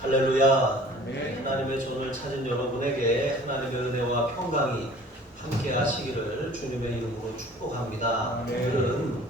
할렐루야. 아멘. 하나님의 존을 찾은 여러분에게 하나님의 은혜와 평강이 함께 하시기를 주님의 이름으로 축복합니다. 아멘. 오늘은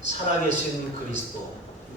살아계신 그리스도,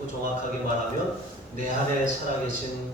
정확하게 말하면 내 안에 살아계신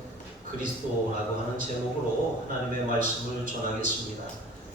그리스도라고 하는 제목으로 하나님의 말씀을 전하겠습니다.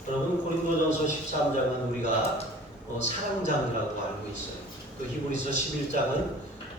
여러분, 고린도전서 13장은 우리가 사랑장이라고 알고 있어요. 또 히브리서 11장은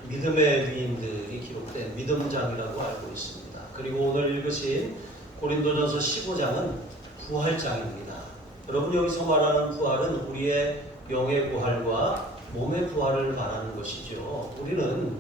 믿음의 위인들이 기록된 믿음장이라고 알고 있습니다. 그리고 오늘 읽으신 고린도전서 15장은 부활장입니다. 여러분, 여기서 말하는 부활은 우리의 영의 부활과 몸의 부활을 말하는 것이죠. 우리는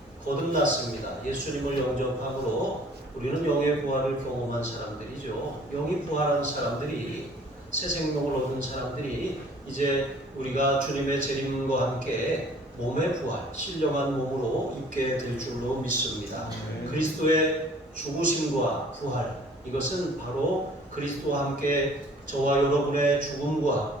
거듭났습니다. 예수님을 영접함으로 우리는 영의 부활을 경험한 사람들이죠. 영이 부활한 사람들이, 새 생명을 얻은 사람들이 이제 우리가 주님의 재림과 함께 몸의 부활, 신령한 몸으로 입게 될 줄로 믿습니다. 그리스도의 죽으심과 부활, 이것은 바로 그리스도와 함께 저와 여러분의 죽음과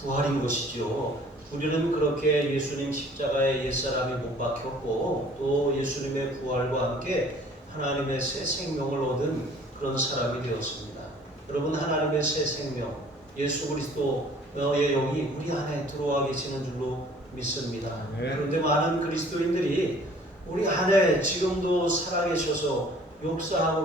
부활인 것이죠. 우리는 그렇게 예수님 십자가에 옛사람이 못 박혔고 또 예수님의 부활과 함께 하나님의 새 생명을 얻은 그런 사람이 되었습니다. 여러분, 하나님의 새 생명, 예수 그리스도의 영이 우리 안에 들어와 계시는 줄로 믿습니다. 그런데 많은 그리스도인들이 우리 안에 지금도 살아계셔서 역사하고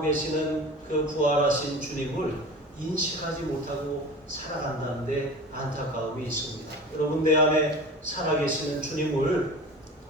계시는 그 부활하신 주님을 인식하지 못하고 살아간다는데 안타까움이 있습니다. 여러분, 내 안에 살아계시는 주님을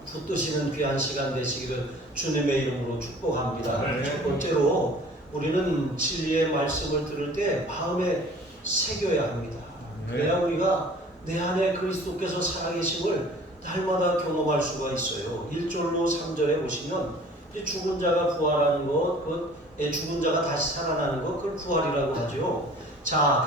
붙드시는 귀한 시간 되시기를 주님의 이름으로 축복합니다. 첫 번째로 우리는 진리의 말씀을 들을 때 마음에 새겨야 합니다. 그래야 우리가 내 안에 그리스도께서 살아계심을 날마다 경험할 수가 있어요. 1절로 3절에 보시면 죽은 자가 부활하는 것, 죽은 자가 다시 살아나는 것, 그걸 부활이라고 하죠. 자,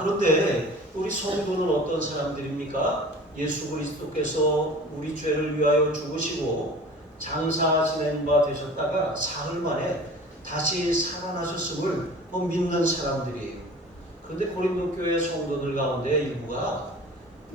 그런데 우리 성도는 어떤 사람들입니까? 예수 그리스도께서 우리 죄를 위하여 죽으시고 장사 지낸 바 되셨다가 사흘 만에 다시 살아나셨음을 믿는 사람들이에요. 그런데 고린도 교회 성도들 가운데 일부가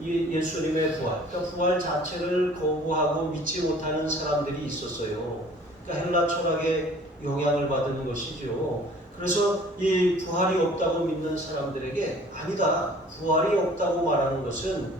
예수님의 부활, 그러니까 부활 자체를 거부하고 믿지 못하는 사람들이 있었어요. 그러니까 헬라 철학의 영향을 받은 것이죠. 그래서 이 부활이 없다고 믿는 사람들에게 아니다, 부활이 없다고 말하는 것은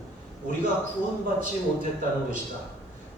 우리가 구원받지 못했다는 것이다.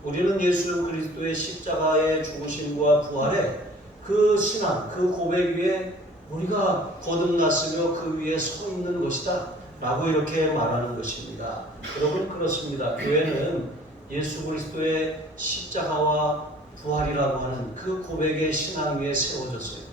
우리는 예수 그리스도의 십자가의 죽으심과 부활의 그 신앙, 그 고백 위에 우리가 거듭났으며 그 위에 서 있는 것이다 라고 이렇게 말하는 것입니다. 여러분, 그렇습니다. 교회는 예수 그리스도의 십자가와 부활이라고 하는 그 고백의 신앙 위에 세워졌어요.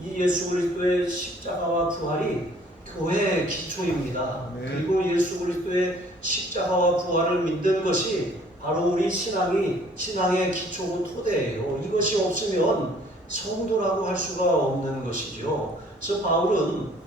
이 예수 그리스도의 십자가와 부활이 교회의 기초입니다. 그리고 예수 그리스도의 십자가와 부활을 믿는 것이 바로 우리 신앙의 기초고 토대예요. 이것이 없으면 성도라고 할 수가 없는 것이죠. 그래서 바울은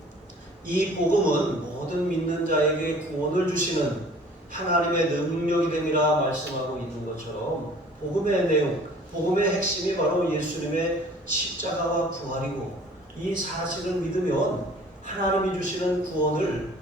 이 복음은 모든 믿는 자에게 구원을 주시는 하나님의 능력이 됨이라 말씀하고 있는 것처럼 복음의 내용, 복음의 핵심이 바로 예수님의 십자가와 부활이고 이 사실을 믿으면 하나님이 주시는 구원을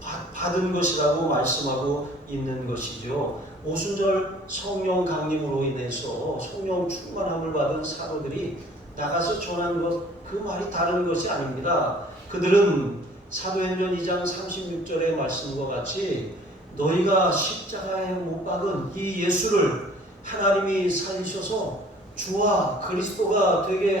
받은 것이라고 말씀하고 있는 것이죠. 오순절 성령 강림으로 인해서 성령 충만함을 받은 사도들이 나가서 전한 것, 그 말이 다른 것이 아닙니다. 그들은 사도행전 2장 36절의 말씀과 같이 너희가 십자가에 못 박은 이 예수를 하나님이 살리셔서 주와 그리스도가 되게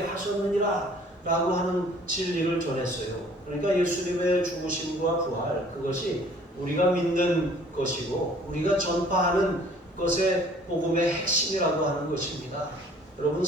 하셨느니라 라고 하는 진리를 전했어요. 그러니까 예수님의 죽으심과 부활, 그것이 우리가 믿는 것이고 우리가 전파하는 것의 복음의 핵심이라고 하는 것입니다. 여러분,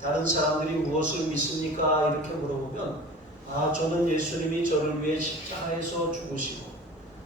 다른 사람들이 무엇을 믿습니까? 이렇게 물어보면 저는 예수님이 저를 위해 십자가에서 죽으시고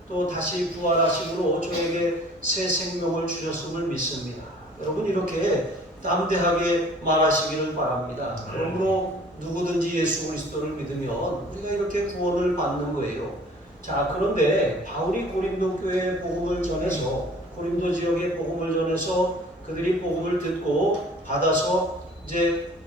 또 다시 부활하심으로 저에게 새 생명을 주셨음을 믿습니다. 여러분, 이렇게 담대하게 말하시기를 바랍니다. 그러므로 누구든지 예수 그리스도를 믿으면 우리가 이렇게 구원을 받는 거예요. 자, 그런데 바울이 고린도 교회에 복음을 전해서, 고린도 지역에 복음을 전해서 그들이 복음을 듣고 받아서 이제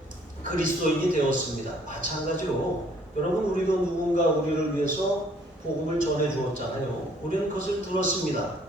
그리스도인이 되었습니다. 마찬가지로 여러분, 우리도 누군가 우리를 위해서 복음을 전해 주었잖아요. 우리는 그것을 들었습니다.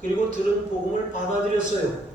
그리고 들은 복음을 받아들였어요.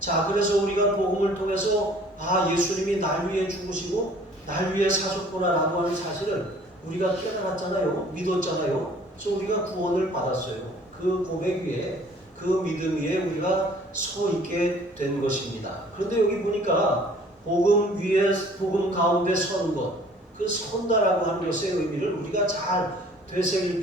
자, 그래서 우리가 복음을 통해서 예수님이 날 위해 죽으시고 날 위해 사셨구나라고 하는 사실을 우리가 깨달았잖아요. 믿었잖아요. 그래서 우리가 구원을 받았어요. 그 고백 위에, 그 믿음 위에 우리가 서 있게 된 것입니다. 그런데 여기 보니까 복음 위에, 복음 가운데 선 것, 그 선다라고 하는 것의 의미를 우리가 잘 되새길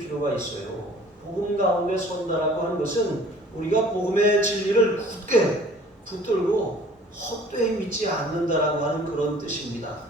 필요가 있어요. 복음 가운데 선다라고 하는 것은 우리가 복음의 진리를 굳게 붙들고 헛되이 믿지 않는다라고 하는 그런 뜻입니다.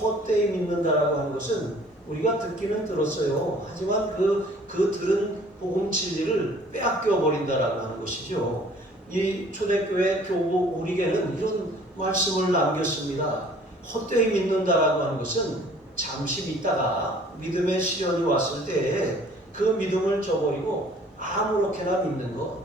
헛되이 믿는다라고 하는 것은 우리가 듣기는 들었어요. 하지만 그 들은 복음 진리를 빼앗겨 버린다라고 하는 것이죠. 이 초대교회 교부 오리게는 이런 말씀을 남겼습니다. 헛되이 믿는다라고 하는 것은 잠시 믿다가 믿음의 시련이 왔을 때 그 믿음을 저버리고 아무렇게나 믿는 것.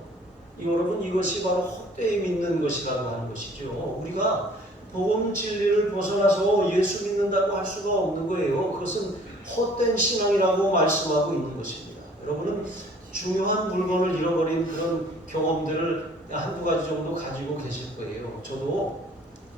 여러분, 이것이 바로 헛되이 믿는 것이라고 하는 것이죠. 우리가 복음 진리를 벗어나서 예수 믿는다고 할 수가 없는 거예요. 그것은 헛된 신앙이라고 말씀하고 있는 것입니다. 여러분은 중요한 물건을 잃어버린 그런 경험들을 한두 가지 정도 가지고 계실 거예요. 저도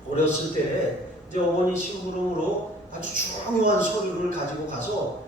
어렸을 때 이제 어머니 심부름으로 아주 중요한 서류를 가지고 가서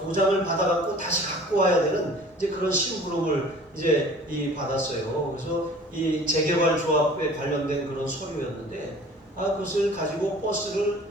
도장을 받아갖고 다시 갖고 와야 되는 이제 그런 심부름을 이제 받았어요. 그래서 이 재개발 조합에 관련된 그런 서류였는데, 그것을 가지고 버스를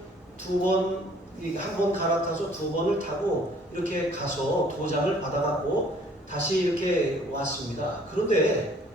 한 번 갈아타서 2번을 타고 이렇게 가서 도장을 받아갖고 다시 이렇게 왔습니다. 그런데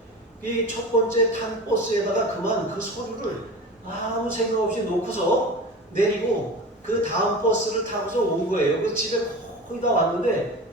이 첫 번째 탄 버스에다가 그만 그 서류를 아무 생각 없이 놓고서 내리고 그 다음 버스를 타고서 온 거예요. 그래서 집에 거의 다 왔는데,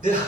내가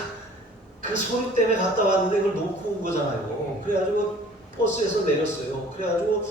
그 서류 때문에 갔다 왔는데 그걸 놓고 온 거잖아요. 그래가지고 버스에서 내렸어요. 그래가지고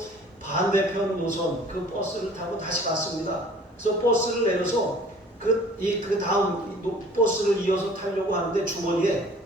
반대편 노선 그 버스를 타고 다시 갔습니다. 그래서 버스를 내려서 그 다음 버스를 이어서 타려고 하는데 주머니에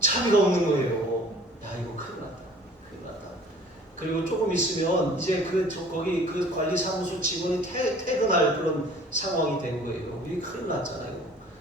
차비가 없는 거예요. 야, 이거 큰일 났다. 그리고 조금 있으면 이제 거기 그 관리사무소 직원이 퇴근할 그런 상황이 된 거예요. 이게 큰일 났잖아요.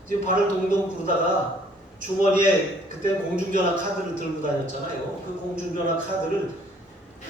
이제 발을 동동 구르다가 주머니에 그때 공중전화 카드를 들고 다녔잖아요. 그 공중전화 카드를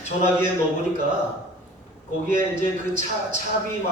전화기에 넣어보니까 거기에 이제 그 차비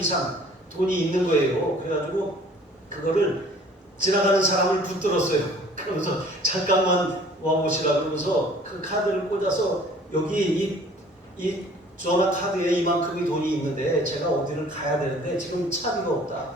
이상 돈이 있는 거예요. 그래가지고 그거를 지나가는 사람을 붙들었어요. 그러면서 잠깐만 와보시라 그러면서 그 카드를 꽂아서 여기 이 전화 카드에 이만큼의 돈이 있는데 제가 어디를 가야 되는데 지금 차비가 없다.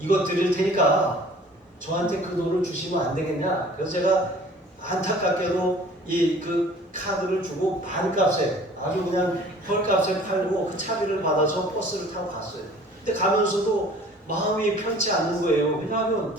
이거 드릴 테니까 저한테 그 돈을 주시면 안 되겠냐. 그래서 제가 안타깝게도 그 카드를 주고 반값에 아주 그냥 헐값에 팔고 그 차비를 받아서 버스를 타고 갔어요. 근데 가면서도 마음이 편치 않는 거예요. 왜냐하면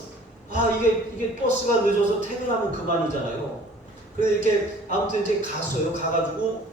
이게 버스가 늦어서 퇴근하면 그만이잖아요. 그래서 이렇게 아무튼 이제 갔어요. 가가지고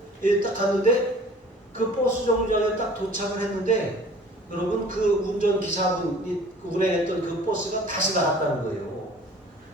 딱 갔는데 그 버스 정류장에 딱 도착을 했는데 여러분 그 운전기사분이 운행했던 그 버스가 다시 나갔다는 거예요.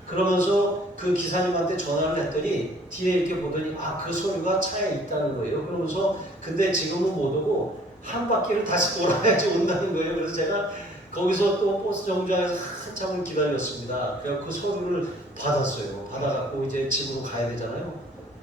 그러면서 그 기사님한테 전화를 했더니 뒤에 이렇게 보더니 그 서류가 차에 있다는 거예요. 그러면서 근데 지금은 못 오고 한 바퀴를 다시 돌아야지 온다는 거예요. 그래서 제가 거기서 또 버스 정류장에서 한참을 기다렸습니다. 그래서 그 서류를 받았어요. 받아갖고 이제 집으로 가야 되잖아요.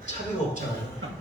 차비가 없잖아요.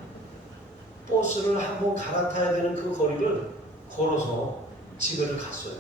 버스를 한번 갈아타야 되는 그 거리를 걸어서 집에를 갔어요.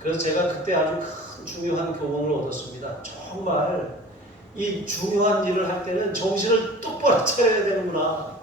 그래서 제가 그때 아주 큰 중요한 교훈을 얻었습니다. 정말 이 중요한 일을 할 때는 정신을 똑바로 차려야 되는구나.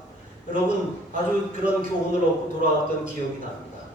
여러분, 아주 그런 교훈을 얻고 돌아왔던 기억이 납니다.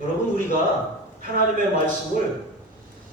여러분, 우리가 하나님의 말씀을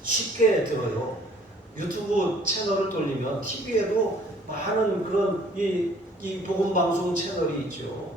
쉽게 들어요. 유튜브 채널을 돌리면 TV에도 많은 그런 이 복음방송 채널이 있죠.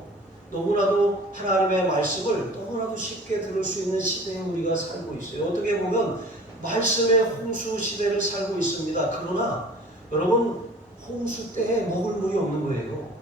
너무나도 하나님의 말씀을 너무나도 쉽게 들을 수 있는 시대에 우리가 살고 있어요. 어떻게 보면 말씀의 홍수 시대를 살고 있습니다. 그러나 여러분, 홍수 때에 먹을 물이 없는 거예요.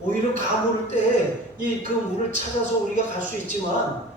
오히려 가물 때에 그 물을 찾아서 우리가 갈 수 있지만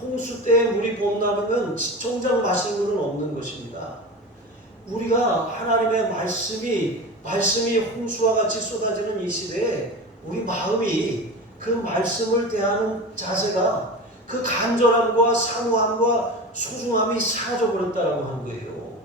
홍수 때에 물이 범람하면 정작 마실 물은 없는 것입니다. 우리가 하나님의 말씀이 홍수와 같이 쏟아지는 이 시대에 우리 마음이 그 말씀을 대하는 자세가 그 간절함과 사모함과 소중함이 사라져버렸다라고 하는 거예요.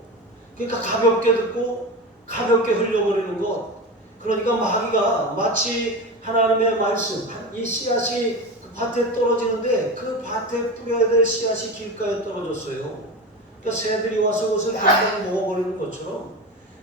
그러니까 가볍게 듣고 가볍게 흘려버리는 것. 그러니까 마귀가 마치 하나님의 말씀, 이 씨앗이 밭에 떨어지는데 그 밭에 뿌려야 될 씨앗이 길가에 떨어졌어요. 그러니까 새들이 와서 그것을 그냥 먹어버리는 것처럼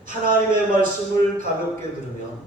하나님의 말씀을 가볍게 들으면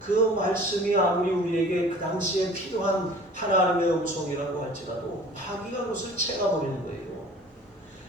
그 말씀이 아무리 우리에게 그 당시에 필요한 하나님의 음성이라고 할지라도 마귀가 그것을 채가버리는 거예요.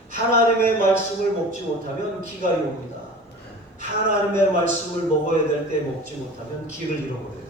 하나님의 말씀을 먹지 못하면 기가 이옵니다. 하나님의 말씀을 먹어야 될 때 먹지 못하면 기를 잃어버려요.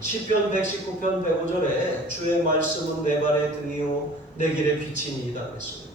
시편 119편 105절에 주의 말씀은 내 발의 등이요 내 길의 빛이니이다 그랬어요.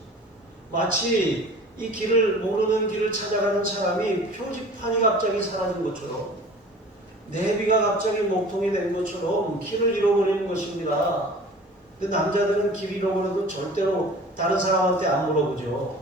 마치 이 길을 모르는 길을 찾아가는 사람이 표지판이 갑자기 사라진 것처럼 내비가 갑자기 목통이 된 것처럼 길을 잃어버리는 것입니다. 근데 남자들은 길 잃어버려도 절대로 다른 사람한테 안 물어보죠.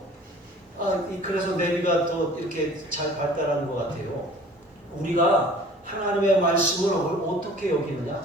그래서 내비가 더 이렇게 잘 발달하는 것 같아요. 우리가 하나님의 말씀을 어떻게 여기느냐?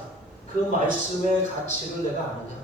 그 말씀의 가치를 내가 아느냐?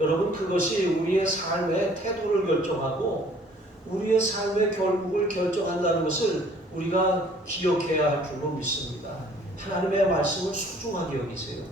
여러분, 그것이 우리의 삶의 태도를 결정하고 우리의 삶의 결국을 결정한다는 것을 우리가 기억해야 할 줄로 믿습니다. 하나님의 말씀을 소중하게 여기세요.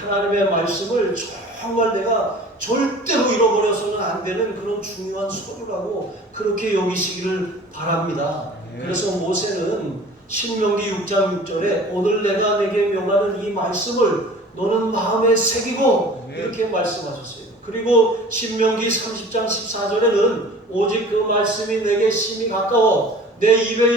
하나님의 말씀을 정말 내가 절대로 잃어버려서는 안 되는 그런 중요한 서류라고 그렇게 여기시기를 바랍니다. 그래서 모세는 신명기 6장 6절에 오늘 내가 내게 명하는 이 말씀을 너는 마음에 새기고 이렇게 말씀하셨어요. 그리고 신명기 30장 14절에는 오직 그 말씀이 내게 심히 가까워 내 입에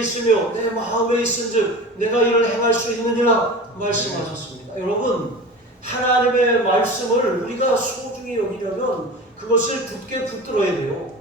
있으며 내 마음에 있은즉 내가 이를 행할 수 있느니라 말씀하셨습니다. 여러분, 하나님의 말씀을 우리가 소중히 여기려면 그것을 굳게 붙들어야 돼요.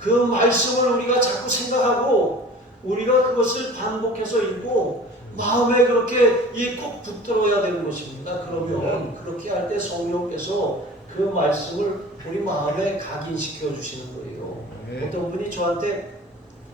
그 말씀을 우리가 자꾸 생각하고 우리가 그것을 반복해서 읽고 마음에 그렇게 꼭 붙들어야 되는 것입니다. 그러면 그렇게 할 때 성령께서 그 말씀을 우리 마음에 각인시켜 주시는 거예요. 어떤 분이 저한테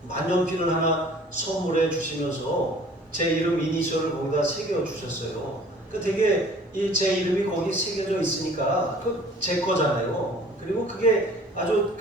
만년필을 하나 선물해 주시면서 제 이름 이니셜을 거기다 새겨 주셨어요. 되게 제 이름이 거기 새겨져 있으니까 제 거잖아요. 그리고 그게 아주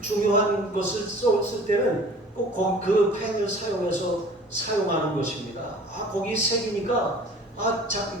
중요한 것을 쓸 때는 꼭 그 펜을 사용해서 사용하는 것입니다. 거기 새기니까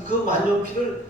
그 만년필을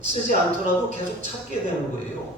쓰지 않더라도 계속 찾게 되는 거예요.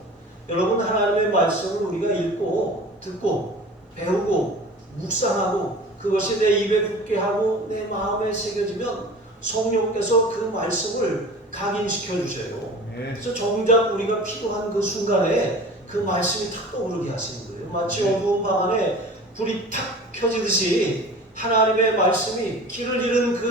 여러분, 하나님의 말씀을 우리가 읽고 듣고 배우고 묵상하고 그것이 내 입에 붙게 하고 내 마음에 새겨지면 성령께서 그 말씀을 각인시켜 주셔요. 그래서 정작 우리가 필요한 그 순간에 그 말씀이 탁 떠오르게 하시는 거예요. 마치 어두운 방 안에 불이 탁 켜지듯이 하나님의 말씀이 길을 잃은 그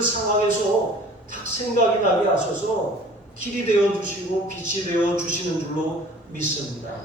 상황에서 탁 생각이 나게 하셔서 길이 되어 주시고 빛이 되어 주시는 줄로 믿습니다.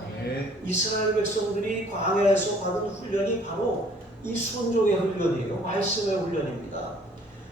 이스라엘 백성들이 광야에서 받은 훈련이 바로 이 순종의 훈련이에요. 말씀의 훈련입니다.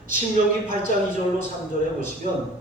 신명기 8장 2절로 3절에 보시면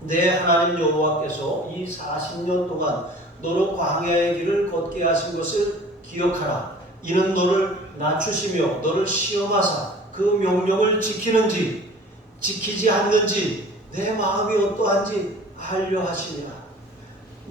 내 하나님 여호와께서 이 40년 동안 너로 광야의 길을 걷게 하신 것을 기억하라. 이는 너를 낮추시며 너를 시험하사 그 명령을 지키는지 지키지 않는지 내 마음이 어떠한지 알려 하시니라.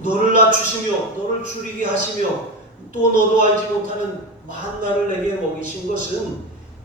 너를 낮추시며 너를 줄이게 하시며 또 너도 알지 못하는 만나를 내게 먹이신 것은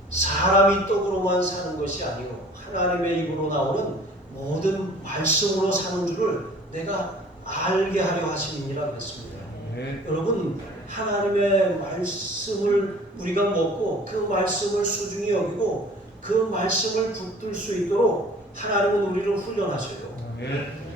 사람이 떡으로만 사는 것이 아니고 하나님의 입으로 나오는 모든 말씀으로 사는 줄을 내가 알게 하려 하심이니라 그랬습니다. 여러분, 하나님의 말씀을 우리가 먹고 그 말씀을 소중히 여기고 그 말씀을 붙들 수 있도록 하나님은 우리를 훈련하셔요.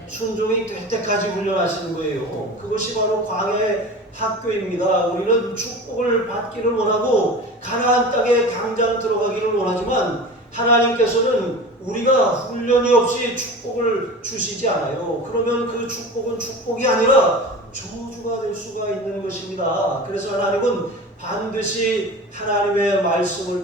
순종이 될 때까지 훈련하시는 거예요. 그것이 바로 광야의 학교입니다. 우리는 축복을 받기를 원하고 가나안 땅에 당장 들어가기를 원하지만 하나님께서는 우리가 훈련이 없이 축복을 주시지 않아요. 그러면 그 축복은 축복이 아니라 저주가 될 수가 있는 것입니다. 그래서 하나님은 반드시 하나님의 말씀을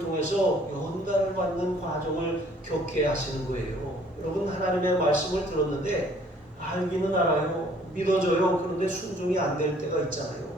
통해서 연단을 받는 과정을 겪게 하시는 거예요. 여러분, 하나님의 말씀을 들었는데 알기는 알아요. 믿어져요. 그런데 순종이 안 될 때가 있잖아요.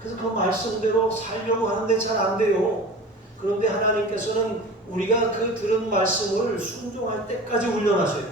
그래서 그 말씀대로 살려고 하는데 잘 안 돼요. 그런데 하나님께서는 우리가 그 들은 말씀을 순종할 때까지 훈련하셔요.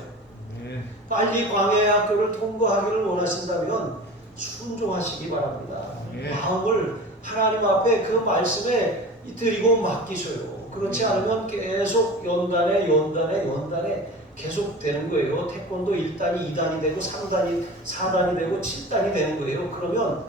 빨리 광야의 학교를 통과하기를 원하신다면 순종하시기 바랍니다. 마음을 하나님 앞에 그 말씀에 드리고 맡기셔요. 그렇지 않으면 계속 연단에 계속 되는 거예요. 태권도 1단이 2단이 되고 3단이 4단이 되고 7단이 되는 거예요. 그러면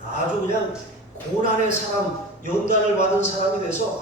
아주 그냥 고난의 사람, 연단을 받은 사람이 돼서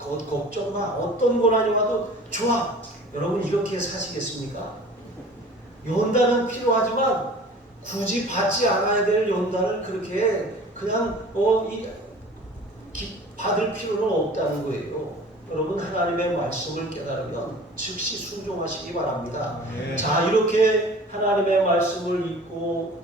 걱정 마. 어떤 고난이 와도 좋아. 여러분 이렇게 사시겠습니까? 연단은 필요하지만 굳이 받지 않아야 될 연단을 그렇게 그냥 받을 필요는 없다는 거예요. 여러분 하나님의 말씀을 깨달으면 즉시 순종하시기 바랍니다. 네. 자, 이렇게 하나님의 말씀을 읽고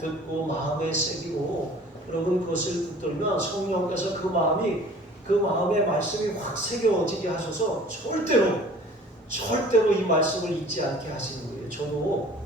듣고 마음에 새기고 여러분 그것을 붙들면 성령께서 그 마음의 말씀이 확 새겨지게 하셔서 절대로 이 말씀을 잊지 않게 하시는 거예요. 저도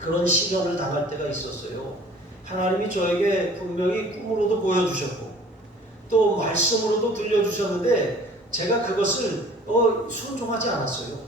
그런 시련을 당할 때가 있었어요. 하나님이 저에게 분명히 꿈으로도 보여주셨고 또 말씀으로도 들려주셨는데 제가 그것을 순종하지 않았어요.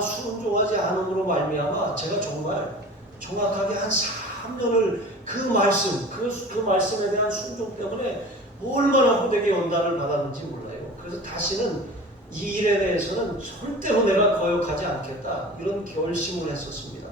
순종하지 않음으로 말미암아 제가 정말 정확하게 한 3년을 그 말씀에 대한 순종 때문에 얼마나 호되게 연단을 받았는지 몰라요. 그래서 다시는 이 일에 대해서는 절대로 내가 거역하지 않겠다 이런 결심을 했었습니다.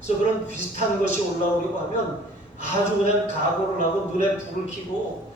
그래서 그런 비슷한 것이 올라오려고 하면 아주 그냥 각오를 하고 눈에 불을 켜고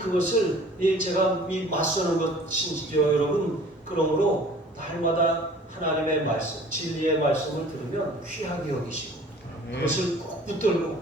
그것을 제가 맞서는 것이죠. 여러분 그러므로 날마다 하나님의 말씀, 진리의 말씀을 들으면 귀하게 여기시고 그것을 꼭 붙들고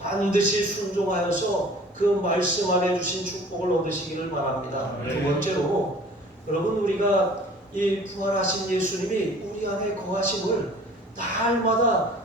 반드시 순종하여서 그 말씀 안에 주신 축복을 얻으시기를 바랍니다. 두 번째로 여러분 우리가 이 부활하신 예수님이 우리 안에 거하심을 날마다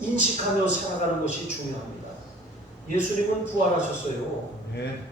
인식하며 살아가는 것이 중요합니다. 예수님은 부활하셨어요.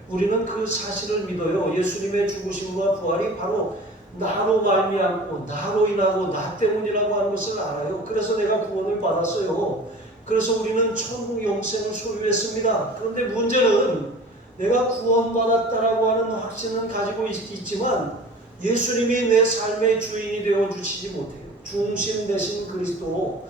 우리는 그 사실을 믿어요. 예수님의 죽으심과 부활이 바로 나로 말미암고 나로 인하고 나 때문이라고 하는 것을 알아요. 그래서 내가 구원을 받았어요. 그래서 우리는 천국 영생을 소유했습니다. 그런데 문제는 내가 구원받았다라고 하는 확신은 가지고 있지만 예수님이 내 삶의 주인이 되어주시지 못해요. 중심 되신 그리스도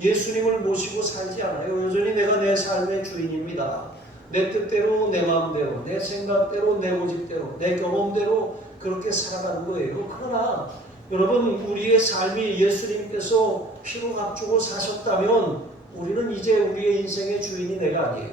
예수님을 모시고 살지 않아요. 여전히 내가 내 삶의 주인입니다. 내 뜻대로 내 마음대로 내 생각대로 내 고집대로 내 경험대로 그렇게 살아가는 거예요. 그러나 여러분 우리의 삶이 예수님께서 피로 값주고 사셨다면 우리는 이제 우리의 인생의 주인이 내가 아니에요.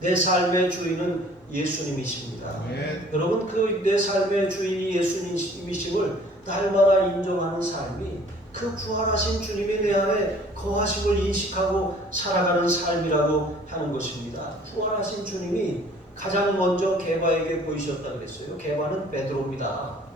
내 삶의 주인은 예수님이십니다. 여러분 내 삶의 주인이 예수님이심을 날마다 인정하는 삶이 그 부활하신 주님이 내 안에 거하심을 인식하고 살아가는 삶이라고 하는 것입니다. 부활하신 주님이 가장 먼저 게바에게 보이셨다 그랬어요. 게바는 베드로입니다.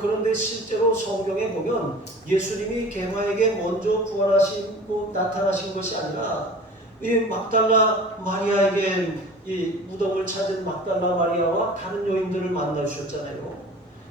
그런데 실제로 성경에 보면 예수님이 게바에게 먼저 부활하시고 나타나신 것이 아니라 이 막달라 마리아에게 이 무덤을 찾은 막달라 마리아와 다른 여인들을 만나주셨잖아요.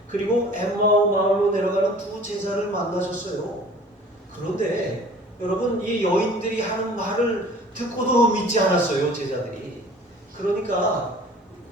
그리고 엠마오 마을로 내려가는 두 제자를 만나셨어요. 그런데 여러분 이 여인들이 하는 말을 듣고도 믿지 않았어요. 제자들이. 그러니까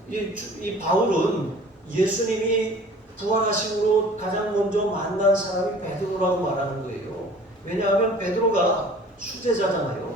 이 바울은 예수님이 부활하심으로 가장 먼저 만난 사람이 베드로라고 말하는 거예요. 왜냐하면 베드로가 수제자잖아요.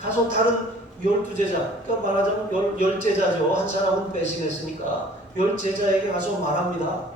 가서 다른 12제자, 그러니까 말하자면 10제자죠. 한 사람은 배신했으니까 10제자에게 가서 말합니다.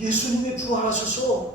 예수님이 부활하셔서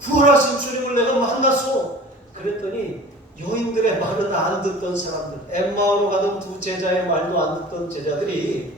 부활하신 주님을 내가 만났어. 그랬더니 여인들의 말은 안 듣던 사람들, 엠마오로 가던 두 제자의 말도 안 듣던 제자들이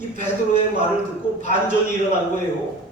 이 베드로의 말을 듣고 반전이 일어난 거예요.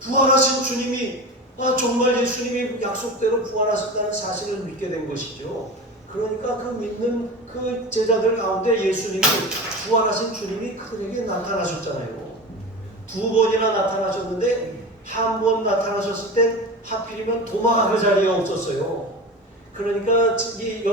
부활하신 주님이 정말 예수님이 약속대로 부활하셨다는 사실을 믿게 된 것이죠. 그러니까 그 믿는 그 제자들 가운데 예수님이 부활하신 주님이 그들에게 나타나셨잖아요. 두 번이나 나타나셨는데 한 번 나타나셨을 때 하필이면 도마가 그 자리에 없었어요. 그러니까 이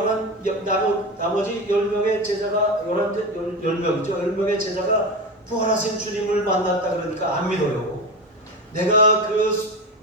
나머지 10명의 제자가 10명이죠. 10명의 제자가 부활하신 주님을 만났다 그러니까 안 믿어요. 내가 그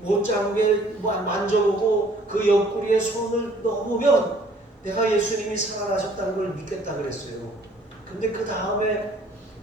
못자국에 만져보고 그 옆구리에 손을 넣으면 내가 예수님이 살아나셨다는 걸 믿겠다 그랬어요. 근데 그 다음에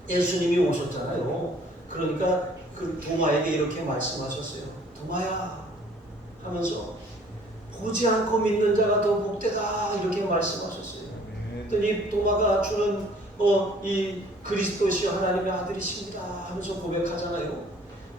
예수님이 오셨잖아요. 그러니까 그 도마에게 이렇게 말씀하셨어요. 도마야 하면서 보지 않고 믿는 자가 더 복되다 이렇게 말씀하셨어요. 그랬더니 도마가 주는 이 그리스도시여 하나님의 아들이십니다 하면서 고백하잖아요.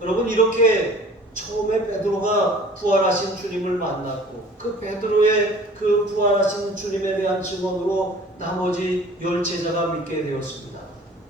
여러분 이렇게 처음에 베드로가 부활하신 주님을 만났고 그 베드로의 그 부활하신 주님에 대한 증언으로 나머지 10제자가 믿게 되었습니다.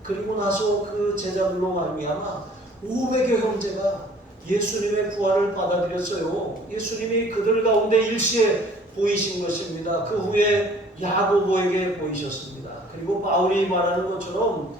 그리고 나서 그 제자들로 말미암아 500여 형제가 예수님의 부활을 받아들였어요. 예수님이 그들 가운데 일시에 보이신 것입니다. 그 후에 야고보에게 보이셨습니다. 그리고 바울이 말하는 것처럼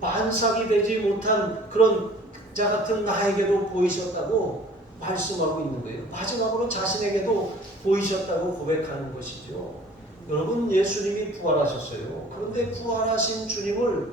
만삭이 되지 못한 그런 자 같은 나에게도 보이셨다고 말씀하고 있는 거예요. 마지막으로 자신에게도 보이셨다고 고백하는 것이죠. 여러분, 예수님이 부활하셨어요. 그런데 부활하신 주님을,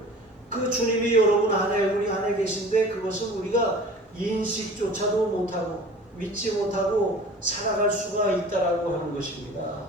그 주님이 여러분 안에, 우리 안에 계신데 그것은 우리가 인식조차도 못하고 믿지 못하고 살아갈 수가 있다라고 하는 것입니다.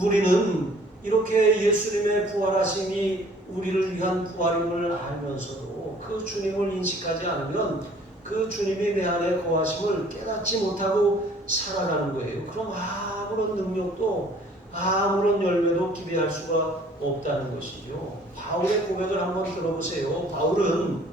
우리는 이렇게 예수님의 부활하심이 우리를 위한 부활임을 알면서도 그 주님을 인식하지 않으면 그 주님이 내 안에 거하심을 깨닫지 못하고 살아가는 거예요. 그럼 아무런 능력도 아무런 열매도 기대할 수가 없다는 것이죠. 바울의 고백을 한번 들어보세요. 바울은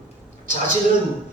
자신은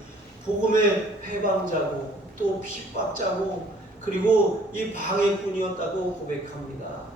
복음의 해방자고 또 핍박자고 그리고 이 방해꾼이었다고 고백합니다.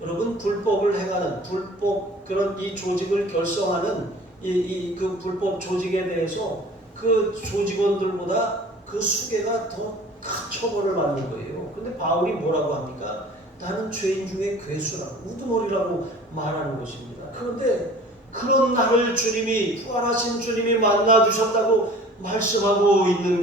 여러분, 불법을 행하는 불법 그런 이 조직을 결성하는 그 불법 조직에 대해서 그 조직원들보다 그 수괴가 더 큰 처벌을 받는 거예요. 근데 바울이 뭐라고 합니까? 나는 죄인 중에 괴수라고, 우두머리라고 말하는 것입니다. 그런데 그런 나를 주님이, 부활하신 주님이 만나주셨다고 말씀하고 있는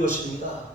것입니다.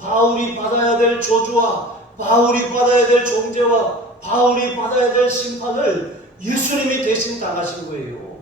바울이 받아야 될 저주와 바울이 받아야 될 정죄와 바울이 받아야 될 심판을 예수님이 대신 당하신 거예요.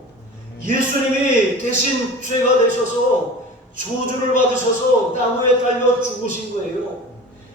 예수님이 대신 죄가 되셔서 저주를 받으셔서 나무에 달려 죽으신 거예요.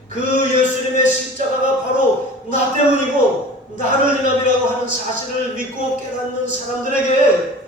그 예수님의 십자가가 바로 나 때문이고 나를 인함이라고 하는 사실을 믿고 깨닫는 사람들에게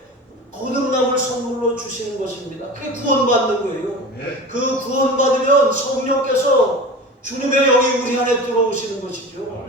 거듭남을 선물로 주시는 것입니다. 그게 구원받는 거예요. 그 구원받으면 성령께서 주님의 영이 우리 안에 들어오시는 것이죠.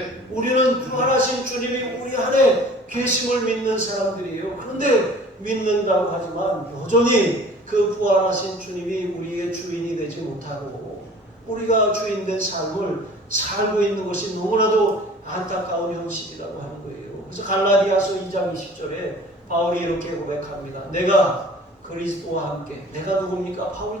우리는 부활하신 주님이 우리 안에 계심을 믿는 사람들이에요. 그런데 믿는다고 하지만 여전히 그 부활하신 주님이 우리의 주인이 되지 못하고 우리가 주인된 삶을 살고 있는 것이 너무나도 안타까운 현실이라고 하는 거예요. 그래서 갈라디아서 2장 20절에 바울이 이렇게 고백합니다. 내가 그리스도와 함께, 내가 누굽니까? 바울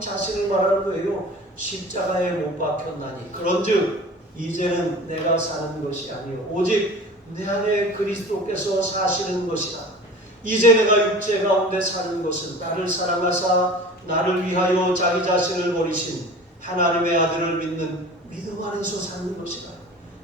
자신을 말하는 거예요. 십자가에 못 박혔나니 그런즉 이제는 내가 사는 것이 아니요 오직 내 안에 그리스도께서 사시는 것이라. 이제 내가 육체 가운데 사는 것은 나를 사랑하사 나를 위하여 자기 자신을 버리신 하나님의 아들을 믿는 믿음 안에서 사는 것이다.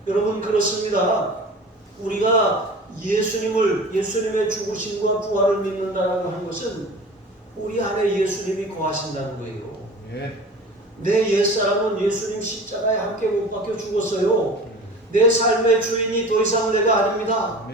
여러분, 그렇습니다. 우리가 예수님의 죽으심과 부활을 믿는다라고 하는 것은 우리 안에 예수님이 거하신다는 거예요. 내 옛사람은 예수님 십자가에 함께 못 박혀 죽었어요. 내 삶의 주인이 더 이상 내가 아닙니다.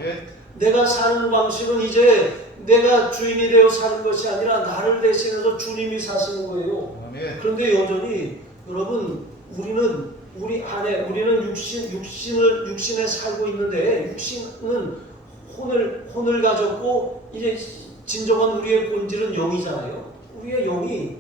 내가 사는 방식은 이제 내가 주인이 되어 사는 것이 아니라 나를 대신해서 주님이 사시는 거예요. 그런데 여전히 여러분, 우리는 육신에 살고 있는데 육신은 혼을 가졌고 이제 진정한 우리의 본질은 영이잖아요. 우리의 영이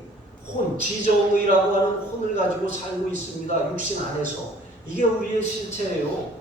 지정의라고 하는 혼을 가지고 살고 있습니다. 육신 안에서. 이게 우리의 실체예요.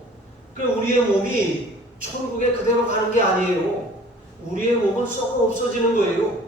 우리의 몸이 천국에 그대로 가는 게 아니에요. 우리의 몸은 썩어 없어지는 거예요.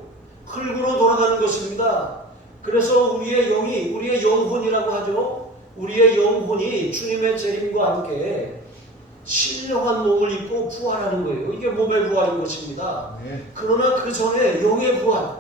흙으로 돌아가는 것입니다. 그래서 우리의 영혼이라고 하죠. 우리의 영혼이 주님의 재림과 함께 신령한 몸을 입고 부활하는 거예요. 이게 몸의 부활인 것입니다. 그러나 그 전에 영의 부활,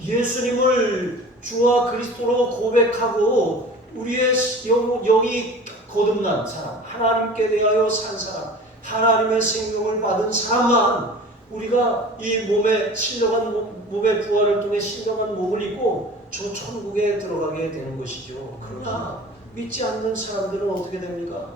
예수님을 주와 그리스도로 고백하고 우리의 영이 거듭난 사람, 하나님께 대하여 산 사람, 하나님의 생명을 받은 사람만 우리가 이 신령한 몸의 부활을 통해 신령한 몸을 입고 저 천국에 들어가게 되는 것이죠. 그러나 믿지 않는 사람들은 어떻게 됩니까?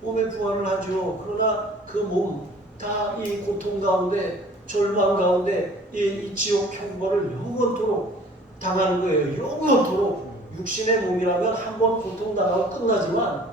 몸의 부활을 하죠. 그러나 그 몸 다 이 고통 가운데, 절망 가운데 이 지옥 형벌을 영원토록 당하는 거예요. 영원토록. 육신의 몸이라면 한번 고통 당하고 끝나지만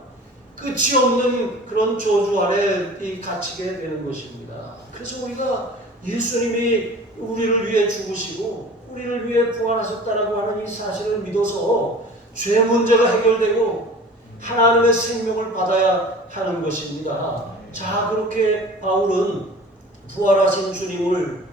끝이 없는 그런 저주 아래 갇히게 되는 것입니다. 그래서 우리가 예수님이 우리를 위해 죽으시고 우리를 위해 부활하셨다라고 하는 이 사실을 믿어서 죄 문제가 해결되고 하나님의 생명을 받아야 하는 것입니다. 자, 그렇게 바울은 부활하신 주님을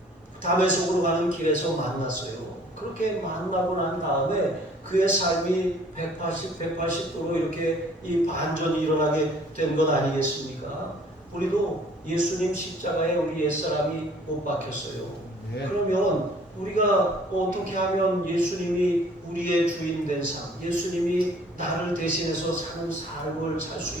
다메섹으로 가는 길에서 만났어요. 그렇게 만나고 난 다음에 그의 삶이 180도로 이렇게 이 반전이 일어나게 된 것 아니겠습니까? 우리도 예수님 십자가에 우리 옛사람이 못 박혔어요. 그러면 우리가 어떻게 하면 예수님이 우리의 주인 된 삶, 예수님이 나를 대신해서 사는 삶을 살 수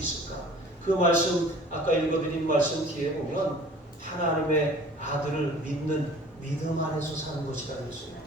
있을까? 그 말씀, 아까 읽어드린 말씀 뒤에 보면 하나님의 아들을 믿는 믿음 안에서 사는 것이라고 했어요.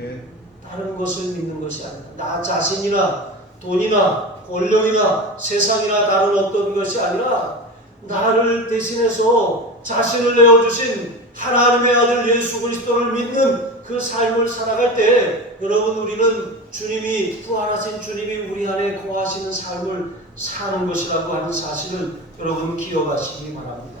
다른 것을 믿는 것이 아니라 나 자신이나 돈이나 권력이나 세상이나 다른 어떤 것이 아니라 나를 대신해서 자신을 내어주신 하나님의 아들 예수 그리스도를 믿는 그 삶을 살아갈 때 여러분 우리는 주님이 부활하신 주님이 우리 안에 거하시는 삶을 사는 것이라고 하는 사실을 여러분 기억하시기 바랍니다.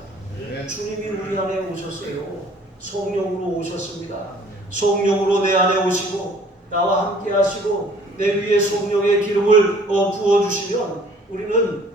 주님이 우리 안에 오셨어요. 성령으로 오셨습니다. 성령으로 내 안에 오시고 나와 함께 하시고 내 위에 성령의 기름을 부어주시면 우리는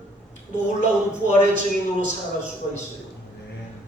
놀라운 부활의 증인으로 살아갈 수가 있어요.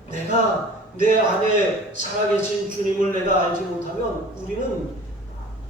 내가 내 안에 살아계신 주님을 내가 알지 못하면 우리는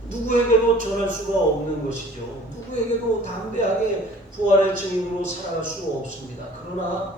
누구에게도 전할 수가 없는 것이죠. 누구에게도 담대하게 부활의 증인으로 살아갈 수 없습니다. 그러나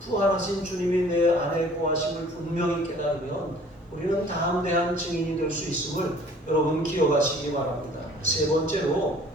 부활하신 주님이 내 안에 거하심을 분명히 깨달으면 우리는 담대한 증인이 될 수 있음을 여러분 기억하시기 바랍니다. 세 번째로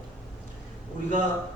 우리가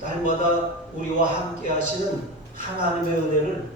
날마다 우리와 함께 하시는 하나님의 은혜를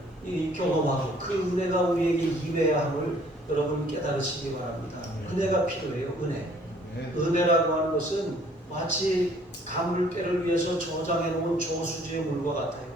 경험하고 그 은혜가 우리에게 임해야 함을 여러분 깨달으시기 바랍니다. 은혜가 필요해요. 은혜라고 하는 것은 마치 가물깨를 위해서 저장해 놓은 저수지의 물과 같아요.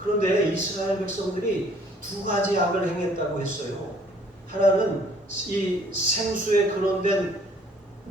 그런데 이스라엘 백성들이 두 가지 악을 행했다고 했어요. 하나는 이 생수에 근원된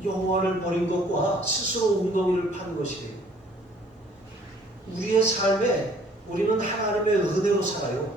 영혼을 버린 것과 스스로 웅덩이를 판 것이에요. 우리의 삶에 우리는 하나님의 은혜로 살아요.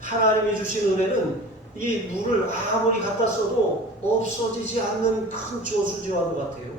하나님이 주신 은혜는 이 물을 아무리 갖다 써도 없어지지 않는 큰 저수지와도 같아요.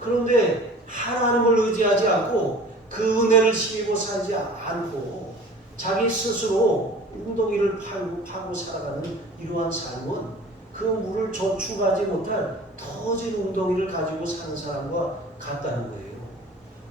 그런데 하나님을 의지하지 않고 그 은혜를 힘입어 살지 않고 자기 스스로 웅덩이를 파고 살아가는 이러한 삶은 그 물을 저축하지 못할 터진 웅덩이를 가지고 사는 사람과 같다는 거예요.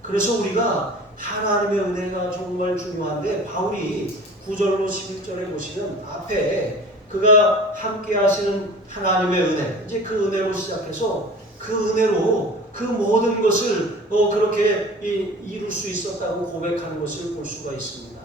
그래서 우리가 하나님의 은혜가 정말 중요한데 바울이 9절로 11절에 보시면 앞에 그가 함께 하시는 하나님의 은혜, 이제 그 은혜로 시작해서 그 은혜로 그 모든 것을 그렇게 이룰 수 있었다고 고백하는 것을 볼 수가 있습니다.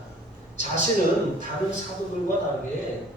자신은 다른 사도들과 다르게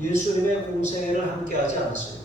예수님의 공생애를 함께 하지 않았어요.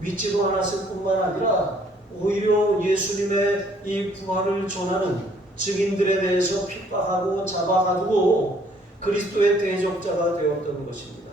믿지도 않았을 뿐만 아니라 오히려 예수님의 이 부활을 전하는 증인들에 대해서 핍박하고 잡아가지고 그리스도의 대적자가 되었던 것입니다.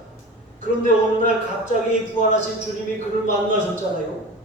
그런데 어느 날 갑자기 부활하신 주님이 그를 만나셨잖아요.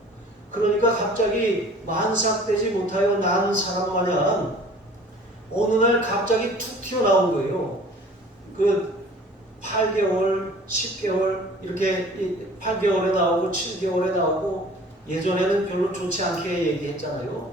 그러니까 갑자기 만삭되지 못하여 난 사람 마냥 어느 날 갑자기 툭 튀어나온 거예요. 그 8개월, 10개월 이렇게 8개월에 나오고 7개월에 나오고 예전에는 별로 좋지 않게 얘기했잖아요.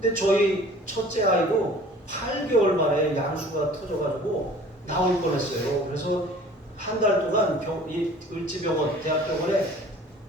근데 저희 첫째 아이도 8개월 만에 양수가 터져가지고 나올 뻔했어요. 그래서 한 달 동안 이 을지병원, 대학병원에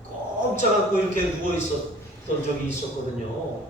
꼼짝않고 이렇게 누워 있었던 적이 있었거든요.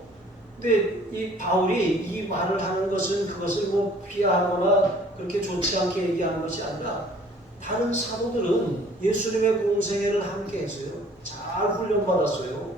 근데 이 바울이 이 말을 하는 것은 그것을 뭐 피하거나 그렇게 좋지 않게 얘기하는 것이 아니라 다른 사도들은 예수님의 공생애를 함께 했어요. 잘 훈련받았어요.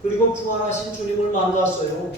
그리고 부활하신 주님을 만났어요.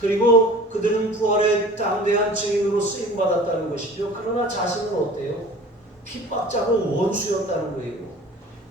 그리고 그들은 부활의 담대한 증인으로 쓰임받았다는 것이죠. 그러나 자신은 어때요? 핍박자고 원수였다는 거예요.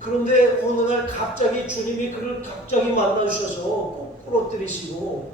그런데 어느 날 갑자기 주님이 그를 갑자기 만나주셔서 꼭 부러뜨리시고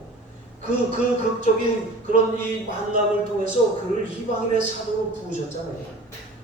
그 극적인 그런 이 만남을 통해서 그를 이방인의 사도로 부으셨잖아요.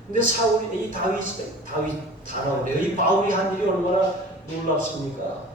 근데 사울이, 이 다윗 다 나오네요. 이 바울이 한 일이 얼마나 놀랍습니까?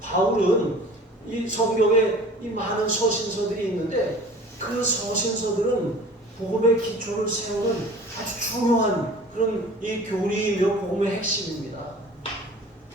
바울은 이 성경에 이 많은 서신서들이 있는데 그 서신서들은 복음의 기초를 세우는 아주 중요한 그런 이 교리이며 복음의 핵심입니다.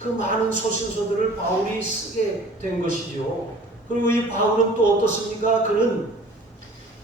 그 많은 서신서들을 바울이 쓰게 된 것이죠. 그리고 이 바울은 또 어떻습니까? 그는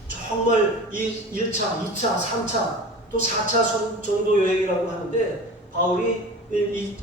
정말 이 1차, 2차, 3차 또 4차 전도 여행이라고 하는데 바울이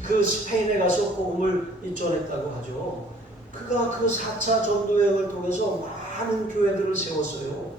그 스페인에 가서 복음을 전했다고 하죠. 그가 그 4차 전도 여행을 통해서 많은 교회들을 세웠어요.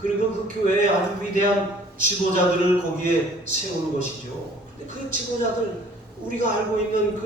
그리고 그 교회에 아주 위대한 지도자들을 거기에 세운 것이죠. 근데 그 지도자들 우리가 알고 있는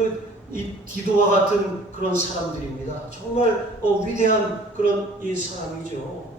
이 디도와 같은 그런 사람들입니다. 정말 위대한 그런 이 사람이죠.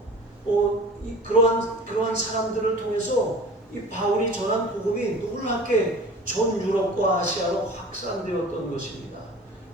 그러한 사람들을 통해서 이 바울이 전한 복음이 놀랍게 전 유럽과 아시아로 확산되었던 것입니다.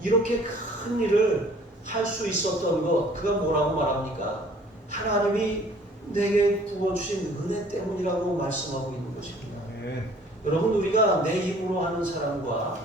이렇게 큰 일을 할 수 있었던 것, 그가 뭐라고 말합니까? 하나님이 내게 부어주신 은혜 때문이라고 말씀하고 있는 것입니다. 네. 여러분, 우리가 내 힘으로 하는 사람과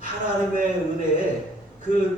하나님의 은혜에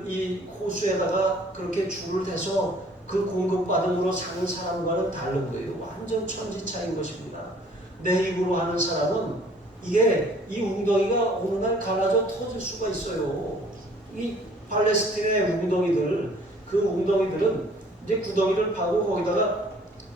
이 호수에다가 그렇게 줄을 대서 그 공급받음으로 사는 사람과는 다른 거예요. 완전 천지차이인 것입니다. 내 힘으로 하는 사람은 이 웅덩이가 어느 날 갈라져 터질 수가 있어요. 이 팔레스틴의 웅덩이들, 그 웅덩이들은 이제 구덩이를 파고 거기다가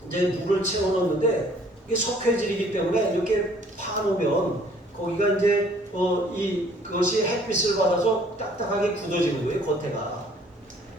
이제 물을 채워 넣는데 이게 석회질이기 때문에 이렇게 파놓으면 거기가 이제 그것이 햇빛을 받아서 딱딱하게 굳어지는 거예요, 겉에가.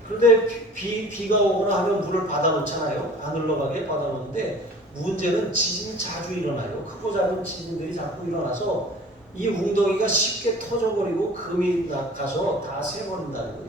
그런데 비가 오거나 하면 물을 받아놓잖아요. 안 흘러가게 받아놓는데 문제는 지진이 자주 일어나요. 크고 작은 지진들이 자꾸 일어나서 이 웅덩이가 쉽게 터져버리고 금이 가서 다 새버린다는 거예요.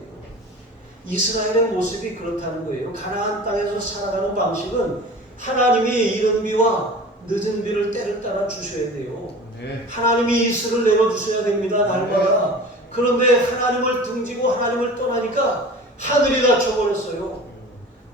이스라엘의 모습이 그렇다는 거예요. 가나안 땅에서 살아가는 방식은 하나님이 이른 비와 늦은 비를 때를 따라 주셔야 돼요. 네. 하나님이 이슬을 내려주셔야 됩니다. 날마다. 네. 그런데 하나님을 등지고 하나님을 떠나니까 하늘이 닫혀버렸어요.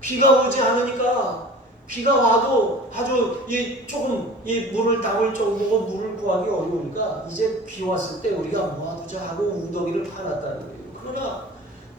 비가 오지 않으니까 비가 와도 아주 조금 물을 담을 정도고 물을 구하기 어려우니까 이제 비 왔을 때 우리가 모아두자 하고 웅덩이를 파놨다는 거예요. 그러나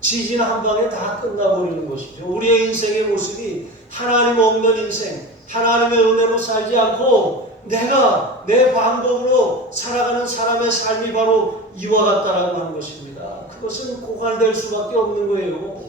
지진 한 방에 다 끝나버리는 것이죠. 우리의 인생의 모습이 하나님 없는 인생, 하나님의 은혜로 살지 않고 내가 내 방법으로 살아가는 사람의 삶이 바로 이와 같다라고 하는 것입니다. 그것은 고갈될 수밖에 없는 거예요.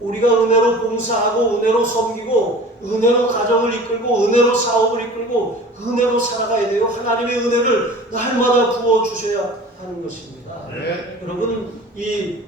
우리가 은혜로 봉사하고 은혜로 섬기고 은혜로 가정을 이끌고 은혜로 사업을 이끌고 은혜로 살아가야 돼요. 하나님의 은혜를 날마다 부어주셔야 하는 것입니다. 네. 여러분, 이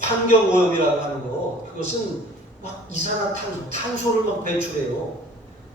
환경오염이라고 하는 거, 그것은 막 이산화 탄소를 막 배출해요.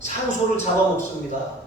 산소를 잡아먹습니다.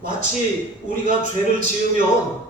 마치 우리가 죄를 지으면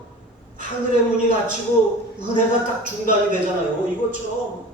하늘의 문이 닫히고 은혜가 딱 중단이 되잖아요. 이것처럼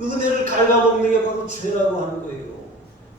은혜를 갉아먹는 게 바로 죄라고 하는 거예요.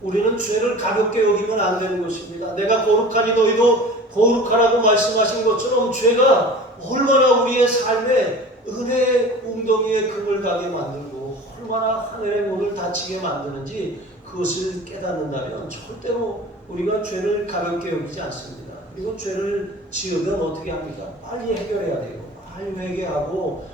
우리는 죄를 가볍게 여기면 안 되는 것입니다. 내가 거룩하니 너희도 거룩하라고 말씀하신 것처럼 죄가 얼마나 우리의 삶에 은혜의 웅덩이에 금을 가게 만들고 얼마나 하늘의 문을 닫히게 만드는지 그것을 깨닫는다면 절대로 우리가 죄를 가볍게 여기지 않습니다. 그리고 죄를 지으면 어떻게 합니까? 빨리 해결해야 돼요. 빨리 회개하고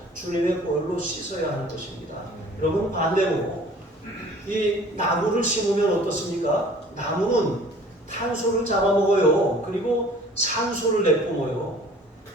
주님의 보혈로 씻어야 하는 것입니다. 여러분, 반대로 이 나무를 심으면 어떻습니까? 나무는 탄소를 잡아먹어요. 그리고 산소를 내뿜어요.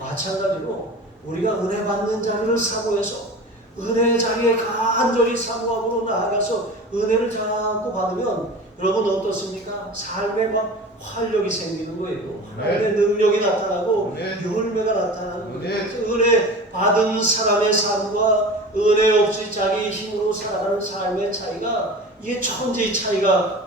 마찬가지로 우리가 은혜 받는 자리를 사모해서 은혜의 자리에 간절히 사모함으로 나아가서 은혜를 자꾸 받으면 여러분 어떻습니까? 삶에 막 활력이 생기는 거예요. 하나님의 능력이 나타나고 열매가 나타나는 거예요. 은혜 받은 사람의 삶과 은혜 없이 자기 힘으로 살아가는 삶의 차이가 이게 천지의 차이가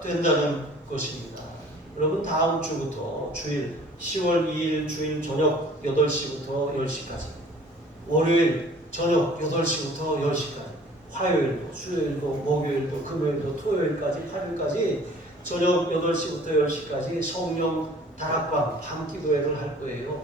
된다는 것입니다. 여러분, 다음 주부터 주일 10월 2일 주일 저녁 8시부터 10시까지, 월요일 저녁 8시부터 10시까지, 화요일도 수요일도 목요일도 금요일도 토요일까지 8일까지 저녁 8시부터 10시까지 성령 다락방 밤기도회를 할 거예요.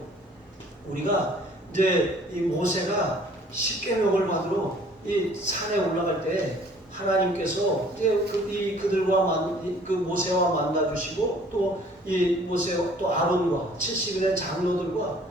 우리가 이제 이 모세가 십계명을 받으러 이 산에 올라갈 때 하나님께서 이제 그들과 그 모세와 만나 주시고 또 이 모세 또 아론과 70인의 장로들과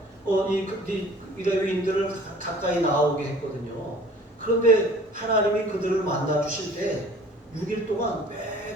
이 레위인들을 가까이 나오게 했거든요. 그런데 하나님이 그들을 만나 주실 때 6일 동안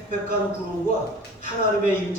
빽빽한 구름과 하나님의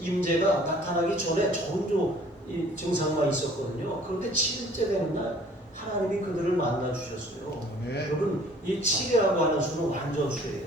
임재가 나타나기 전에 전조 이 증상만 있었거든요. 그런데 7일째 되는 날 하나님이 그들을 만나 주셨어요. 네. 여러분 이 7이라고 하는 수는 완전수예요.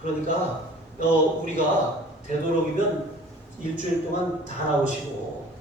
그러니까 우리가 되도록이면 일주일 동안 다 나오시고,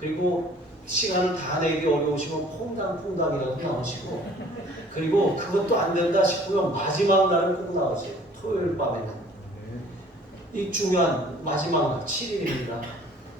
그리고 시간을 다 내기 어려우시면 퐁당퐁당이라도 나오시고, 그리고 그것도 안 된다 싶으면 마지막 날은 꼭 나오세요. 토요일 밤에는. 이 중요한 마지막 날 7일입니다.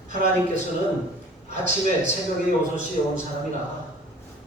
하나님께서는 아침에 새벽에 6시에 온 사람이나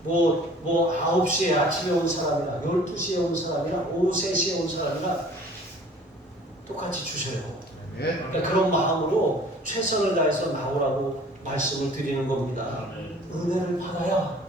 뭐 9시에 아침에 온 사람이나 12시에 온 사람이나 오후 3시에 온 사람이나 똑같이 주셔요. 그러니까 그런 마음으로 최선을 다해서 나오라고 말씀을 드리는 겁니다. 은혜를 받아야,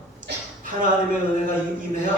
하나님의 은혜가 임해야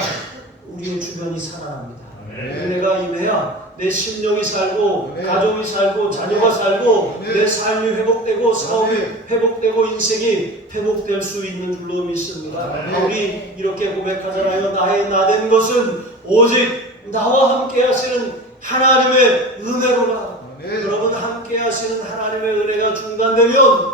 우리의 주변이 살아납니다. 은혜가 임해야 내 심령이 살고, 가족이 살고, 자녀가 살고, 내 삶이 회복되고, 사업이 회복되고, 인생이 회복될 수 있는 줄로 믿습니다. 바울이 이렇게 고백하잖아요. 나의 나된 것은 오직 나와 함께 하시는 하나님의 은혜로라. 여러분, 함께 하시는 하나님의 은혜가 중단되면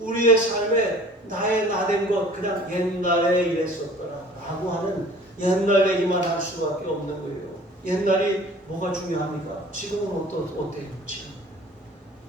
우리의 삶에 나의 나된 것, 그냥 옛날에 이랬었더라 라고 하는 옛날 얘기만 할 수밖에 없는 거예요. 옛날이 뭐가 중요합니까? 지금은 어때요?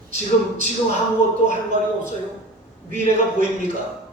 지금 아무것도 할 말이 없어요. 미래가 보입니까?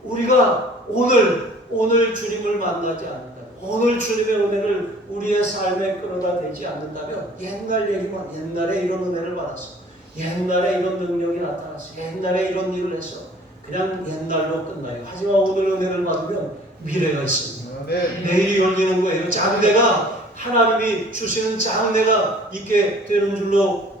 우리가 오늘 주님을 만나지 않는다, 오늘 주님의 은혜를 우리의 삶에 끌어다 대지 않는다면 옛날 얘기만, 옛날에 이런 은혜를 받았어, 옛날에 이런 능력이 나타났어, 옛날에 이런 일을 했어, 그냥 옛날로 끝나요. 하지만 오늘 은혜를 받으면 미래가 있습니다. 내일이 열리는 거예요. 장래가, 하나님이 주시는 장래가 있게 되는 줄로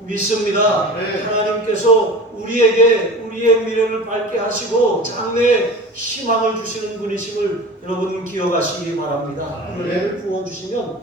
믿습니다. 하나님께서 우리에게 우리의 미래를 밝게 하시고 장래에 희망을 주시는 분이심을 여러분 기억하시기 바랍니다. 은혜를 부어주시면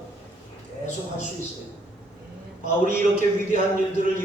계속 할 수 있어요. 바울이 이렇게 위대한 일들을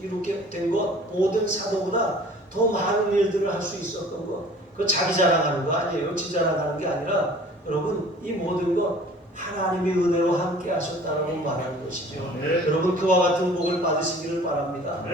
이루게 된 것, 모든 사도보다 더 많은 일들을 할 수 있었던 것, 그 자기 자랑하는 거 아니에요. 지 자랑하는 게 아니라, 여러분 이 모든 것 하나님의 은혜로 함께 하셨다라고 말하는 것이죠. 여러분 그와 같은 복을 받으시기를 바랍니다.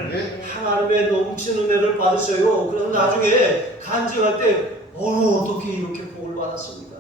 하나님의 넘치는 은혜를 받으셔요. 그럼 나중에 간증할 때 어떻게 이렇게 복을 받았습니까?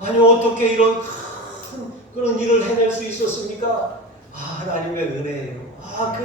아니 어떻게 이런 큰 그런 일을 해낼 수 있었습니까? 하나님의 은혜예요. 그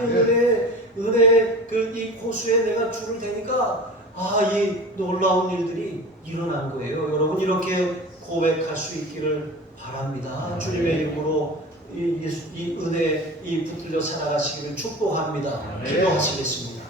은혜 이 호수에 내가 줄을 대니까 이 놀라운 일들이 일어난 거예요. 여러분 이렇게 고백할 수 있기를 바랍니다. 주님의 이름으로 이 은혜 붙들려 살아가시기를 축복합니다. 기도하시겠습니다.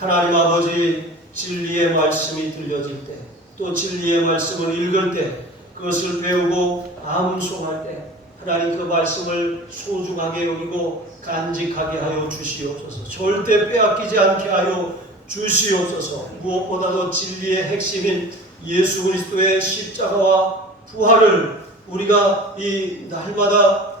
하나님 아버지, 진리의 말씀이 들려질 때, 또 진리의 말씀을 읽을 때, 그것을 배우고 암송할 때 하나님 그 말씀을 소중하게 여기고 간직하게 하여 주시옵소서. 절대 빼앗기지 않게 하여 주시옵소서. 무엇보다도 진리의 핵심인 예수 그리스도의 십자가와 부활을 우리가 이 날마다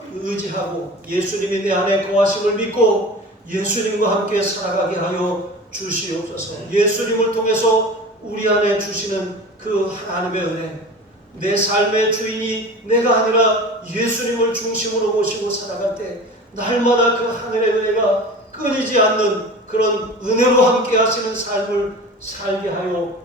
의지하고 예수님이 내 안에 거하심을 믿고 예수님과 함께 살아가게 하여 주시옵소서. 예수님을 통해서 우리 안에 주시는 그 하나님의 은혜, 내 삶의 주인이 내가 아니라 예수님을 중심으로 모시고 살아갈 때 날마다 그 하늘의 은혜가 끊이지 않는 그런 은혜로 함께 하시는 삶을 살게 하여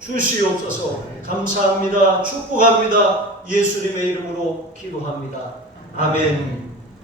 주시옵소서. 감사합니다. 축복합니다. 예수님의 이름으로 기도합니다. 아멘.